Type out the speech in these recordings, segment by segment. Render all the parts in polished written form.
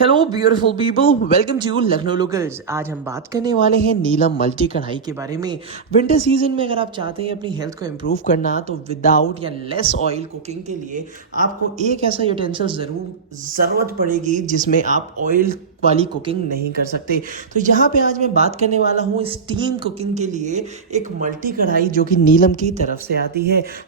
Hello beautiful people, welcome to Lucknow locals. आज हम बात करने वाले हैं नीलम मल्टी कढ़ाई के बारे में। विंटर सीजन में अगर आप चाहते हैं अपनी हेल्थ को इम्प्रूव करना तो विदाउट या लेस ऑयल कुकिंग के लिए आपको एक ऐसा यूटेंसिल ज़रूरत पड़ेगी जिसमें आप ऑयल वाली कुकिंग नहीं कर सकते। तो यहाँ पे आज मैं बात करने वाला हूँ स्टीम कुकिंग के लिए एक मल्टी कढ़ाई जो कि नीलम की तरफ से आती है।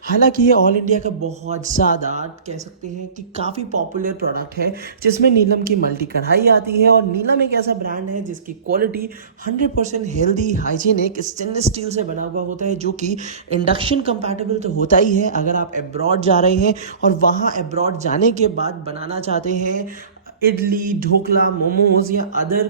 हालांकि ये ऑल इंडिया का बहुत ज़्यादा कह सकते हैं कि काफ़ी पॉपुलर प्रोडक्ट है जिसमें नीलम की मल्टी कढ़ाई आती है। और नीलम एक ऐसा ब्रांड है जिसकी quality 100% healthy hygienic stainless steel से बना हुआ होता है, जो कि इंडक्शन कंपैटिबल तो होता ही है। अगर आप अब्रॉड जा रहे हैं और वहाँ अब्रॉड जाने के बाद बनाना चाहते हैं इडली, ढोकला, मोमोज या अदर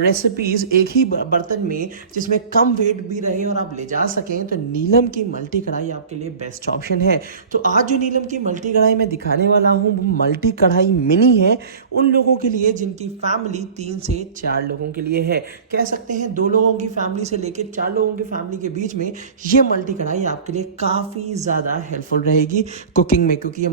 रेसिपीज़ एक ही बर्तन में जिसमें कम वेट भी रहे और आप ले जा सकें, तो नीलम की मल्टी कढ़ाई आपके लिए बेस्ट ऑप्शन है। तो आज जो नीलम की मल्टी कढ़ाई मैं दिखाने वाला हूँ वो मल्टी कढ़ाई मिनी है, उन लोगों के लिए जिनकी फैमिली 3 से 4 लोगों के लिए है। कह सकते हैं 2 लोगों की फैमिली से लेकर 4 लोगों की फैमिली के बीच में ये मल्टी कढ़ाई आपके लिए काफ़ी ज़्यादा हेल्पफुल रहेगी कुकिंग में, क्योंकि ये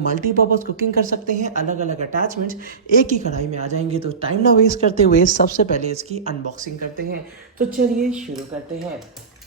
मल्टीपर्पज़ कुकिंग कर सकते हैं। अलग अलग अटैचमेंट्स एक ही कढ़ाई में आ जाएंगे। तो टाइम ना वेस्ट करते हुए सबसे पहले इसकी अनबॉक्सिंग करते हैं। तो चलिए शुरू करते हैं।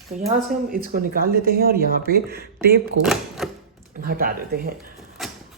तो यहाँ से हम इसको निकाल लेते हैं और यहाँ पे टेप को हटा देते हैं।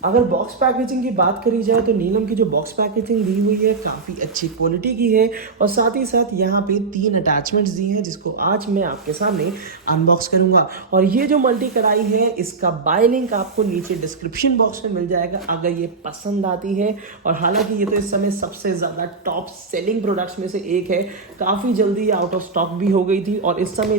अगर बॉक्स पैकेजिंग की बात करी जाए तो नीलम की जो बॉक्स पैकेजिंग दी हुई है काफ़ी अच्छी क्वालिटी की है और साथ ही साथ यहाँ पे 3 अटैचमेंट्स दी हैं जिसको आज मैं आपके सामने अनबॉक्स करूँगा। और ये जो मल्टी कढ़ाई है इसका बाय लिंक आपको नीचे डिस्क्रिप्शन बॉक्स में मिल जाएगा अगर ये पसंद आती है। और हालांकि ये तो इस समय सबसे ज़्यादा टॉप सेलिंग प्रोडक्ट्स में से एक है, काफ़ी जल्दी आउट ऑफ स्टॉक भी हो गई थी और इस समय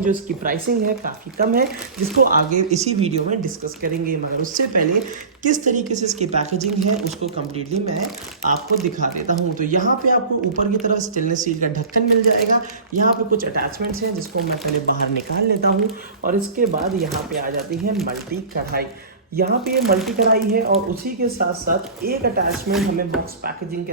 जो इसकी प्राइसिंग है काफ़ी कम है, जिसको आगे इसी वीडियो में डिस्कस करेंगे। मगर उससे पहले किस तरीके से इसकी पैकेजिंग है उसको कम्प्लीटली मैं आपको दिखा देता हूँ। तो यहाँ पे आपको ऊपर की तरफ स्टेनलेस स्टील का ढक्कन मिल जाएगा। यहाँ पे कुछ अटैचमेंट्स हैं जिसको मैं पहले बाहर निकाल लेता हूँ और इसके बाद यहाँ पे आ जाती है मल्टी कढ़ाई। यहाँ पे ये मल्टी कढ़ाई है और उसी के साथ साथ एक अटैचमेंट हमें बॉक्स पैकेजिंग के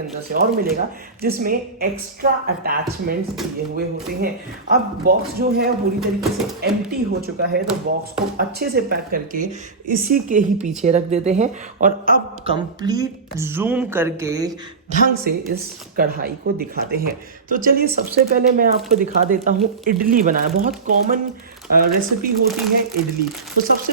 अंदर से और मिलेगा जिसमें एक्स्ट्रा अटैचमेंट्स दिए हुए होते हैं। अब बॉक्स जो है पूरी तरीके से एम्प्टी हो चुका है, तो बॉक्स को अच्छे से पैक करके इसी के ही पीछे रख देते हैं और अब कंप्लीट जूम करके ढंग से इस कढ़ाई को दिखाते हैं। तो चलिए सबसे पहले मैं आपको दिखा देता हूँ इडली बनाना। बहुत कॉमन रेसिपी होती है इडली। तो सबसे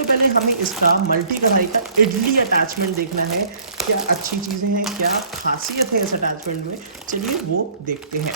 पहले हमें इसका मल्टी कढ़ाई का इडली अटैचमेंट देखना है, क्या अच्छी चीज़ें हैं, क्या खासियत है इस अटैचमेंट में, चलिए वो देखते हैं।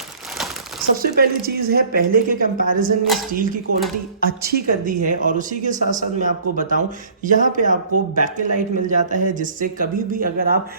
सबसे पहली चीज़ है पहले के कंपैरिजन में स्टील की क्वालिटी अच्छी कर दी है और उसी के साथ साथ मैं आपको बताऊं यहाँ पे आपको बैकेलाइट मिल जाता है, जिससे कभी भी अगर आप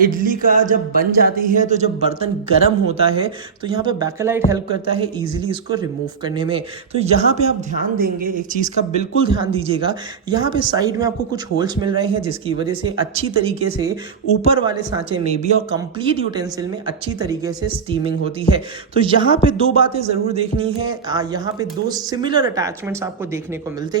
इडली का जब बन जाती है तो जब बर्तन गर्म होता है तो यहाँ पे बैकेलाइट हेल्प करता है इजीली इसको रिमूव करने में। तो यहाँ पे आप ध्यान देंगे, एक चीज़ का बिल्कुल ध्यान दीजिएगा, यहाँ पे साइड में आपको कुछ होल्स मिल रहे हैं जिसकी वजह से अच्छी तरीके से ऊपर वाले सांचे में भी और कंप्लीट यूटेंसिल में अच्छी तरीके से स्टीमिंग होती है। तो यहाँ पे 2 बातें ज़रूर देखनी है। यहाँ पे 2 सिमिलर अटैचमेंट्स आपको देखने को मिलते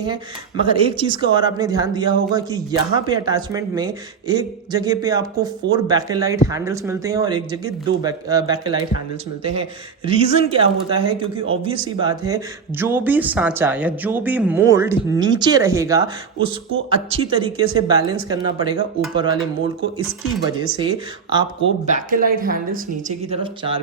हैं, मगर एक चीज़ का और आपने ध्यान दिया होगा कि यहाँ पे अटैचमेंट में एक जगह पे आपको 4 बैकेलाइट हैंडल्स मिलते हैं और एक जगह 2 बैकेलाइट हैंडल्स मिलते हैं। रीज़न क्या होता है, क्योंकि ऑब्वियस सी बात है जो भी सांचा या जो भी मोल्ड नीचे रहेगा उसको अच्छी तरीके से बैलेंस करना पड़ेगा ऊपर वाले मोल्ड को। इसकी वजह से आपको बैकेलाइट हैंडल्स नीचे की तरफ 4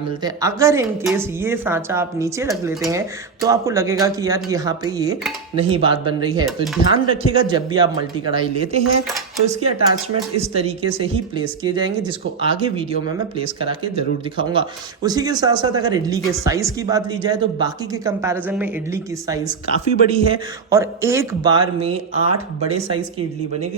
मिलते हैं। अगर इन केस ये सांचा आप नीचे रख लेते हैं तो आपको लगेगा कि यार यहाँ पे ये नहीं बात बन रही है। तो ध्यान रखिएगा जब भी आप मल्टी कढ़ाई लेते हैं तो इसके अटैचमेंट इस तरीके से ही प्लेस किए जाएंगे, जिसको आगे वीडियो में मैं प्लेस करा के जरूर दिखाऊंगा। उसी के साथ साथ अगर इडली के साइज की बात ली जाए तो बाकी के कंपैरिजन में इडली की साइज काफ़ी बड़ी है और एक बार में 8 बड़े साइज की इडली बनेगी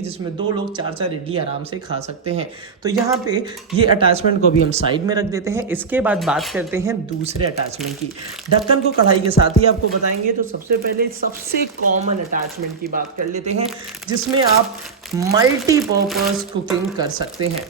जिसमें 2 लोग 4-4 इडली आराम से खा सकते हैं। तो यहाँ पे ये अटैचमेंट को भी हम साइड में रख देते हैं। इसके बाद बात करते हैं दूसरे अटैचमेंट की। ढक्कन को कढ़ाई के साथ ही आपको बताएंगे। तो सबसे पहले सबसे कॉमन अटैचमेंट की बात कर लेते हैं जिसमें आप मल्टीपर्पज़ कुकिंग कर सकते हैं।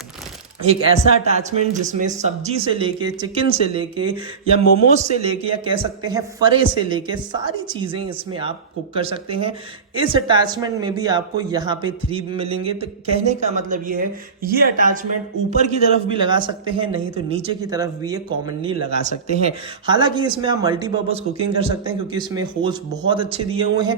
एक ऐसा अटैचमेंट जिसमें सब्जी से लेके चिकन से लेके या मोमोज से लेके या कह सकते हैं फरे से लेके सारी चीज़ें इसमें आप कुक कर सकते हैं। इस अटैचमेंट में भी आपको यहाँ पे 3 मिलेंगे। तो कहने का मतलब ये है ये अटैचमेंट ऊपर की तरफ भी लगा सकते हैं, नहीं तो नीचे की तरफ भी ये कॉमनली लगा सकते हैं। हालांकि इसमें आप मल्टीपर्पज़ कुकिंग कर सकते हैं क्योंकि इसमें होल्स बहुत अच्छे दिए हुए हैं,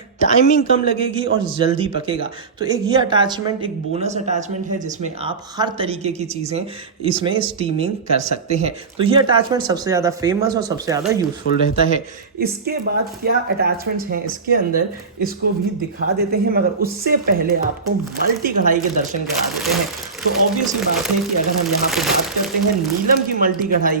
टाइमिंग कम लगेगी और जल्दी पकेगा। तो एक ये अटैचमेंट एक बोनस अटैचमेंट है जिसमें आप हर तरीके की चीज़ें इसमें स्टीमिंग कर सकते हैं। तो ये अटैचमेंट सबसे ज़्यादा फेमस और सबसे ज़्यादा यूजफुल रहता है। इसके बाद क्या अटैचमेंट्स हैं इसके अंदर, इसको भी दिखा देते हैं, मगर उससे पहले आपको मल्टी कढ़ाई के दर्शन करा देते हैं। तो ऑब्वियस ही बात है कि अगर हम यहाँ पे बात करते हैं नीलम की मल्टी कढ़ाई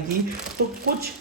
की, तो कुछ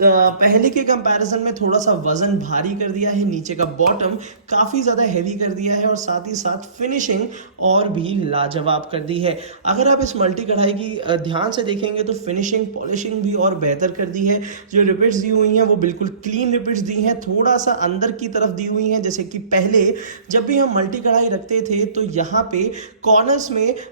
पहले के कंपैरिजन में थोड़ा सा वजन भारी कर दिया है, नीचे का बॉटम काफ़ी ज़्यादा हैवी कर दिया है और साथ ही साथ फिनिशिंग और भी लाजवाब कर दी है। अगर आप इस मल्टी कढ़ाई की ध्यान से देखेंगे तो फिनिशिंग पॉलिशिंग भी और बेहतर कर दी है। जो रिपिट्स दी हुई हैं वो बिल्कुल क्लीन रिपिट्स दी हैं, थोड़ा सा अंदर की तरफ दी हुई हैं। जैसे कि पहले जब भी हम मल्टी कढ़ाई रखते थे तो यहाँ पे कॉर्नर्स में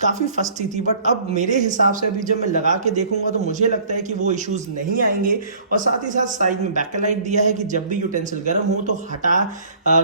काफ़ी फंसती थी, बट अब मेरे हिसाब से अभी जब मैं लगा के देखूंगा तो मुझे लगता है कि वो इश्यूज नहीं आएंगे। और साथ ही साथ साइड में बैकलाइट दिया है कि जब भी यूटेंसिल गर्म हो तो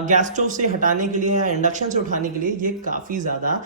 गैस स्टोव से हटाने के लिए या इंडक्शन से उठाने के लिए ये काफ़ी ज़्यादा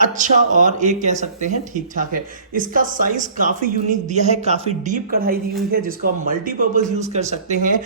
अच्छा और एक कह सकते हैं ठीक ठाक है। इसका साइज काफ़ी यूनिक दिया है, काफ़ी डीप कढ़ाई दी हुई है जिसको आप मल्टीपर्पज़ यूज़ कर सकते हैं।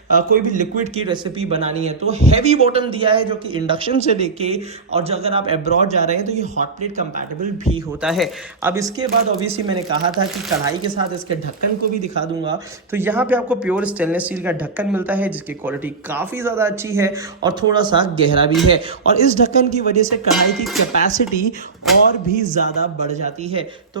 कोई भी लिक्विड की रेसिपी बनानी है तो हैवी बॉटम दिया है जो कि इंडक्शन से लेके, और जो अगर आप एब्रॉड जा रहे हैं तो ये हॉट प्लेट कंपैटिबल भी होता है। अब इसके बाद ऑब्वियसली मैंने कहा था कि कढ़ाई के साथ इसके ढक्कन को भी दिखा दूंगा। तो यहाँ पे आपको प्योर स्टेनलेस स्टील का ढक्कन मिलता है जिसकी क्वालिटी काफ़ी ज़्यादा अच्छी है और थोड़ा सा गहरा भी है, और इस ढक्कन की वजह से कढ़ाई की कैपेसिटी और भी ज़्यादा बढ़ जाती है। तो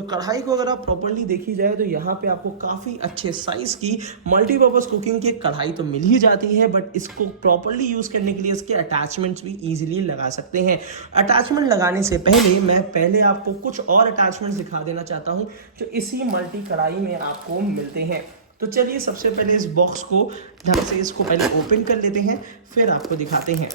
कढ़ाई को अगर आप प्रॉपर्ली देखी जाए तो यहाँ पे आपको काफ़ी अच्छे साइज़ की मल्टीपर्पज़ कुकिंग की कढ़ाई तो मिल ही जाती है, बट इसको प्रॉपर्ली यूज़ करने के लिए इसके अटैचमेंट्स भी ईजिली लगा सकते हैं। अटैचमेंट लगाने से पहले मैं आपको कुछ और अटैचमेंट्स दिखा देना चाहता हूँ जो इसी मल्टी कढ़ाई में आपको मिलते हैं। तो चलिए सबसे पहले इस बॉक्स को ढंग से इसको पहले ओपन कर लेते हैं, फिर आपको दिखाते हैं।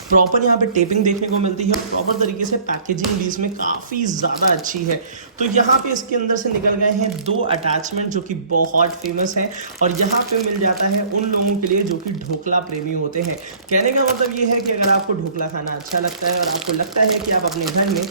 प्रॉपर यहाँ पे टेपिंग देखने को मिलती है, प्रॉपर तरीके से पैकेजिंग भी इसमें काफ़ी ज़्यादा अच्छी है। तो यहाँ पे इसके अंदर से निकल गए हैं 2 अटैचमेंट जो कि बहुत फेमस है, और यहाँ पे मिल जाता है उन लोगों के लिए जो कि ढोकला प्रेमी होते हैं। कहने का मतलब ये है कि अगर आपको ढोकला खाना अच्छा लगता है और आपको लगता है कि आप अपने घर में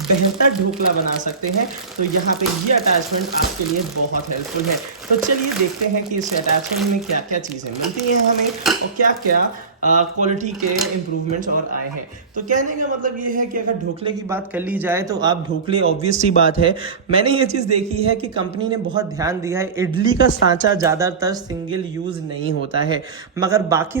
बेहतर ढोकला बना सकते हैं तो यहाँ पे ये अटैचमेंट आपके लिए बहुत हेल्पफुल है। तो चलिए देखते हैं कि इस अटैचमेंट में क्या क्या चीज़ें मिलती हैं हमें और क्या क्या क्वालिटी के इम्प्रूवमेंट्स और आए हैं। तो कहने का मतलब ये है कि अगर ढोकले की बात कर ली जाए तो आप ढोकले ऑब्वियस सी बात है, मैंने ये चीज़ देखी है कि कंपनी ने बहुत ध्यान दिया है, इडली का सांचा ज़्यादातर सिंगल यूज़ नहीं होता है, मगर बाकी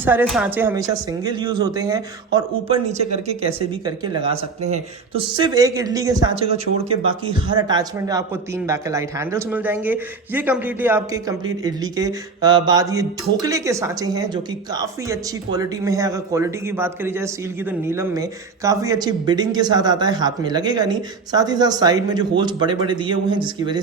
सारे सांचे हमेशा सिंगल यूज़ होते हैं और ऊपर नीचे करके कैसे भी करके लगा सकते हैं। तो सिर्फ एक इडली के सांचे को छोड़ के बाकी हर अटैचमेंट में आपको 3 बैकलाइट हैंडल्स मिल जाएंगे। ये कम्प्लीटली आपके कंप्लीट इडली के बाद ये ढोकले के सांचे हैं जो कि काफ़ी अच्छी क्वालिटी में है। अगर क्वालिटी की बात करी जाए स्टील की तो नीलम में काफ़ी अच्छी बिडिंग के साथ आता है, हाथ में लगेगा नहीं। साथ ही साथ साइड में जो होल्स बड़े बड़े दिए हुए हैं जिसकी वजह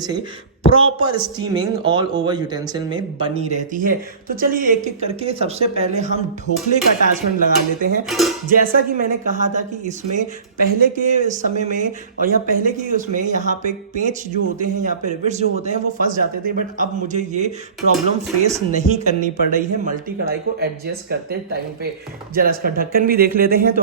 से proper steaming all over utensil में बनी रहती है। तो चलिए एक एक करके सबसे पहले हम ढोकले का अटैचमेंट लगा लेते हैं। जैसा कि मैंने कहा था कि इसमें पहले के समय में और या पहले की उसमें यहाँ पे पेंच जो होते हैं, यहाँ पे रिविट्स जो होते हैं वो फंस जाते थे, बट अब मुझे ये प्रॉब्लम फेस नहीं करनी पड़ रही है मल्टी कढ़ाई को एडजस्ट करते टाइम पे। जरा इसका ढक्कन भी देख लेते हैं। तो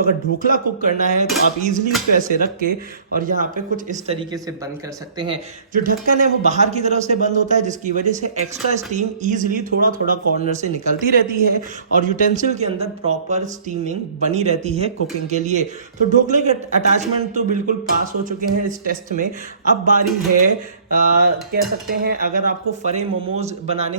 अगर ढोकला कुक करना है तो आप इजीली इसको ऐसे रख के और यहाँ पे कुछ इस तरीके से बंद कर सकते हैं। जो ढक्कन है वो बाहर की तरफ से बंद होता है जिसकी वजह से एक्स्ट्रा स्टीम इजीली थोड़ा थोड़ा कॉर्नर से निकलती रहती है और यूटेंसिल के अंदर प्रॉपर स्टीमिंग बनी रहती है कुकिंग के लिए। तो ढोकले के अटैचमेंट तो बिल्कुल पास हो चुके हैं इस टेस्ट में। अब बारी है कह सकते हैं अगर आपको फरे मोमोज बनाने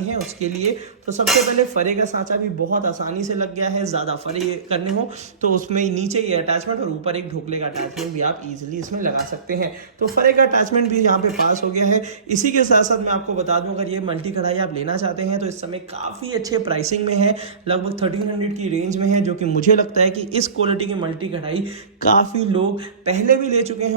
हैं उसके लिए, तो सबसे पहले फरे का सांचा भी बहुत आसानी से लग गया है। ज़्यादा फरे करने हो तो उसमें नीचे ये अटैचमेंट और ऊपर एक ढोकले का अटैचमेंट भी आप इजीली इसमें लगा सकते हैं। तो फरे का अटैचमेंट भी यहाँ पे पास हो गया है। इसी के साथ साथ मैं आपको बता दूं अगर ये मल्टी कढ़ाई आप लेना चाहते हैं तो इस समय काफ़ी अच्छे प्राइसिंग में है, लगभग 1300 की रेंज में है, जो कि मुझे लगता है कि इस क्वालिटी की मल्टी कढ़ाई काफ़ी लोग पहले भी ले चुके हैं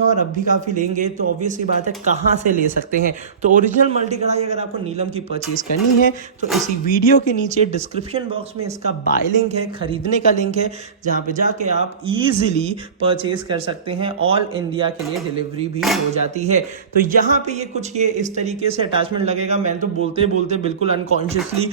और अब भी काफ़ी लेंगे। तो ऑब्वियस सी बात है कहाँ से ले सकते हैं। तो ओरिजिनल मल्टी कढ़ाई अगर आपको नीलम की परचेज करनी है तो इसी वीडियो के नीचे डिस्क्रिप्शन बॉक्स में इसका बाय लिंक है, खरीदने का लिंक है, जहाँ पे जाके आप इजीली परचेज कर सकते हैं। ऑल इंडिया के लिए डिलीवरी भी हो जाती है। तो यहाँ पे ये कुछ ये इस तरीके तरीके से अटैचमेंट लगेगा, मैंने तो बोलते बोलते बिल्कुल अनकॉन्शियसली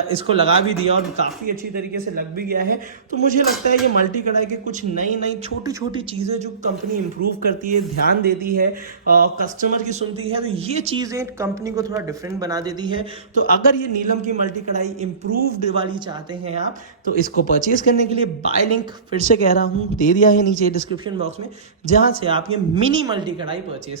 इसको लगा भी दिया और काफ़ी अच्छी तरीके से लग भी गया है। तो मुझे लगता है ये मल्टी कढ़ाई के कुछ नई नई छोटी छोटी चीज़ें जो कंपनी इंप्रूव करती है, ध्यान देती है, कस्टमर की सुनती है, तो ये चीज़ें कंपनी को थोड़ा डिफरेंट बना देती है। तो अगर ये नीलम की मल्टी कढ़ाई इंप्रूव्ड वाली चाहते हैं आप, तो इसको परचेज करने के लिए बाय लिंक फिर से कह रहा हूँ दे दिया है नीचे डिस्क्रिप्शन बॉक्स में, जहाँ से आप ये मिनी मल्टी कढ़ाई परचेज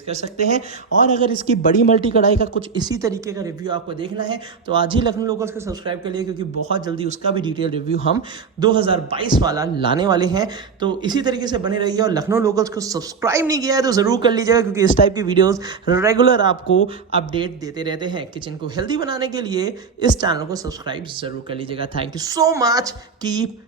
कर सकते हैं। और अगर इसकी बड़ी मल्टी कढ़ाई का कुछ इसी तरीके का रिव्यू आपको देखना है तो आज ही लखनऊ लोकल्स को सब्सक्राइब कर लिए, क्योंकि बहुत जल्दी उसका भी डिटेल रिव्यू हम 2022 वाला लाने वाले हैं। तो इसी तरीके से बने रहिए और लखनऊ लोकल्स को सब्सक्राइब नहीं किया है तो ज़रूर कर लीजिएगा, क्योंकि इस टाइप की वीडियोस रेगुलर आपको अपडेट देते रहते हैं। किचन को हेल्दी बनाने के लिए इस चैनल को सब्सक्राइब ज़रूर कर लीजिएगा। Thank you so much, keep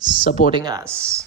supporting us.